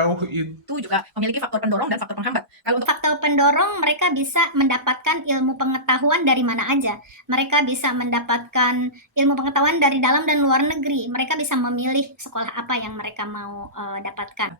jauh itu juga memiliki faktor pendorong dan faktor penghambat. Kalau untuk Faktor pendorong, mereka bisa mendapatkan ilmu pengetahuan dari mana aja. Mereka bisa mendapatkan ilmu pengetahuan dari dalam dan luar negeri. Mereka bisa memilih sekolah apa yang mereka mau dapatkan.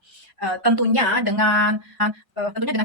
tentunya dengan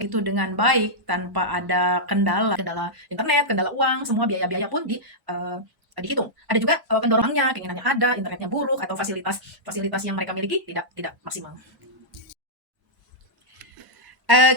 itu dengan baik tanpa ada kendala internet, kendala uang, semua biaya-biaya pun dihitung. Ada juga pendorongnya, keinginannya ada, internetnya buruk atau fasilitas yang mereka miliki tidak maksimal.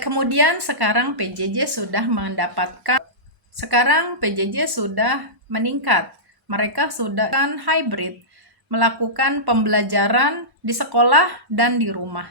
Kemudian sekarang PJJ sudah meningkat. Mereka sudah kan hybrid, melakukan pembelajaran di sekolah dan di rumah.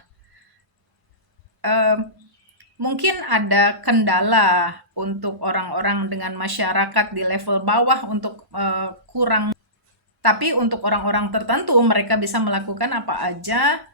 Mungkin ada kendala untuk orang-orang dengan masyarakat di level bawah untuk kurang, tapi untuk orang-orang tertentu mereka bisa melakukan apa aja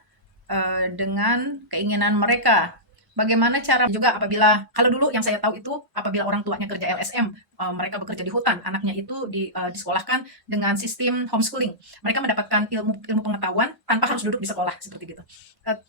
dengan keinginan mereka. Bagaimana cara juga apabila, kalau dulu yang saya tahu itu apabila orang tuanya kerja LSM, mereka bekerja di hutan, anaknya itu disekolahkan dengan sistem homeschooling. Mereka mendapatkan ilmu pengetahuan tanpa harus duduk di sekolah seperti gitu.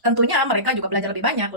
Tentunya mereka juga belajar lebih banyak,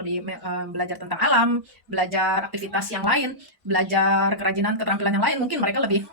belajar tentang alam, belajar aktivitas yang lain, belajar kerajinan, keterampilan yang lain. Mungkin mereka lebih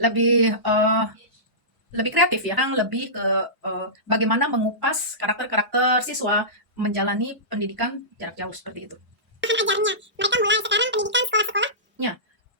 lebih lebih kreatif ya, lebih ke bagaimana mengupas karakter-karakter siswa menjalani pendidikan jarak jauh seperti itu. Ajarnya, mereka mulai sekarang pendidikan sekolah-sekolahnya.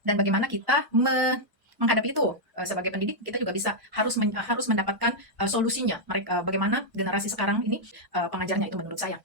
Dan bagaimana kita menghadapi itu sebagai pendidik, kita juga harus mendapatkan solusinya. Bagaimana generasi sekarang ini pengajarnya itu menurut saya.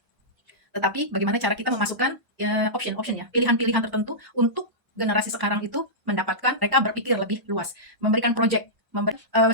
Tetapi bagaimana cara kita memasukkan option ya, pilihan-pilihan tertentu untuk generasi sekarang itu mendapatkan, mereka berpikir lebih luas, memberikan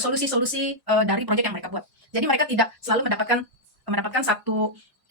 solusi-solusi dari proyek yang mereka buat. Jadi mereka tidak selalu mendapatkan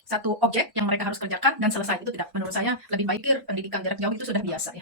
satu objek yang mereka harus kerjakan dan selesai. Itu tidak, menurut saya lebih baik pendidikan jarak jauh itu sudah biasa ya.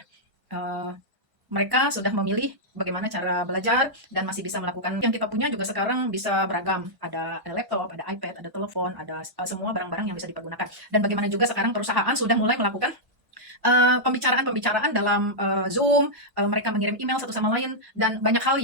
Mereka sudah memilih bagaimana cara belajar dan masih bisa melakukan. Yang kita punya juga sekarang bisa beragam, ada laptop, ada iPad, ada telepon, ada semua barang-barang yang bisa dipergunakan. Dan bagaimana juga sekarang perusahaan sudah mulai melakukan pembicaraan dalam Zoom, mereka mengirim email satu sama lain, dan banyak hal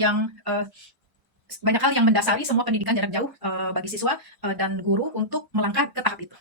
yang mendasari semua pendidikan jarak jauh bagi siswa dan guru untuk melangkah ke tahap itu.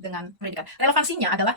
Dengan pendidikan, relevansinya adalah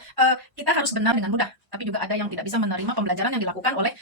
kita harus benar dengan mudah, tapi juga ada yang tidak bisa menerima pembelajaran yang dilakukan oleh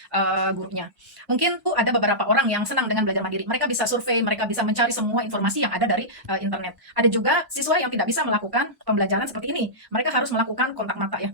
gurunya. Mungkin tuh ada beberapa orang yang senang dengan belajar mandiri, mereka bisa survei, mereka bisa mencari semua informasi yang ada dari internet. Ada juga siswa yang tidak bisa melakukan pembelajaran seperti ini, mereka harus melakukan kontak mata ya.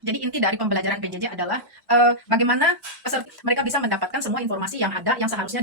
Jadi inti dari pembelajaran PJJ adalah bagaimana mereka bisa mendapatkan semua informasi yang ada, yang seharusnya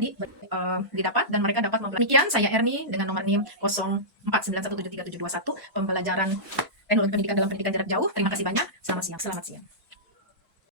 didapat, dan mereka dapat mempelajari. Demikian saya Erni dengan nomor NIM 0491737721, pembelajaran teknologi pendidikan dalam pendidikan jarak jauh. Terima kasih banyak. Selamat siang.